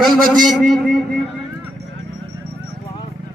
गलमती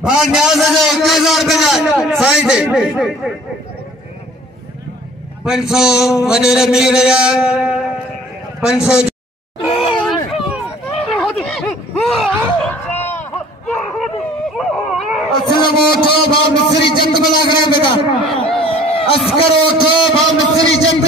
बाहर न्याज है 1050 साईं दे 500 वने रमी रहा 500 असलम उठो भा मिस्री जंत बला करे बेटा अस्कर उठो भा मिस्री जंत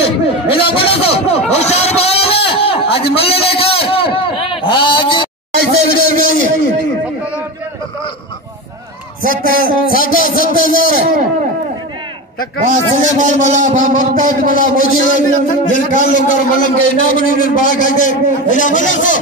एना बड़ा तो होशियार बाल है आज मल्ले लेकर आज ऐसे वीडियो में 7,500 सुलेमान मला मुमताज मला मोजी जिन कालो कर मलंग के इनाम ने बाग है इना बड़ा तो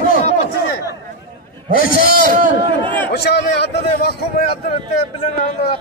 होशियार ने अद दे वाखो में अद ते बिलन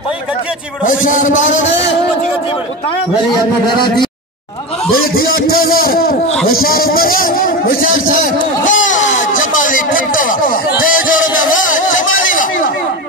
भाई गज्जे ची विड़ो होशियार बारो ने मेरी अद डरा दी देखी 8000 होशियार ऊपर होशियार से वाह जमाली टट्टा दे जोर में वाह जमाली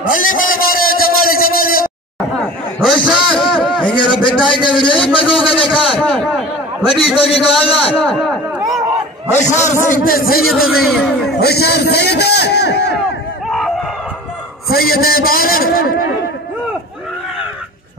भले भले मारे जमाली होशियार ये बेटा के वीडियो मगो का देखा बड़ी तो निकालना होशियार सीधे सैयद नहीं है होशियार सैयद है बालर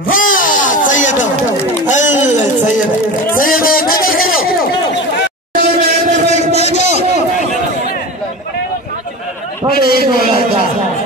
वाह सैयद सैयद कदर करो बड़े बोला था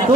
तू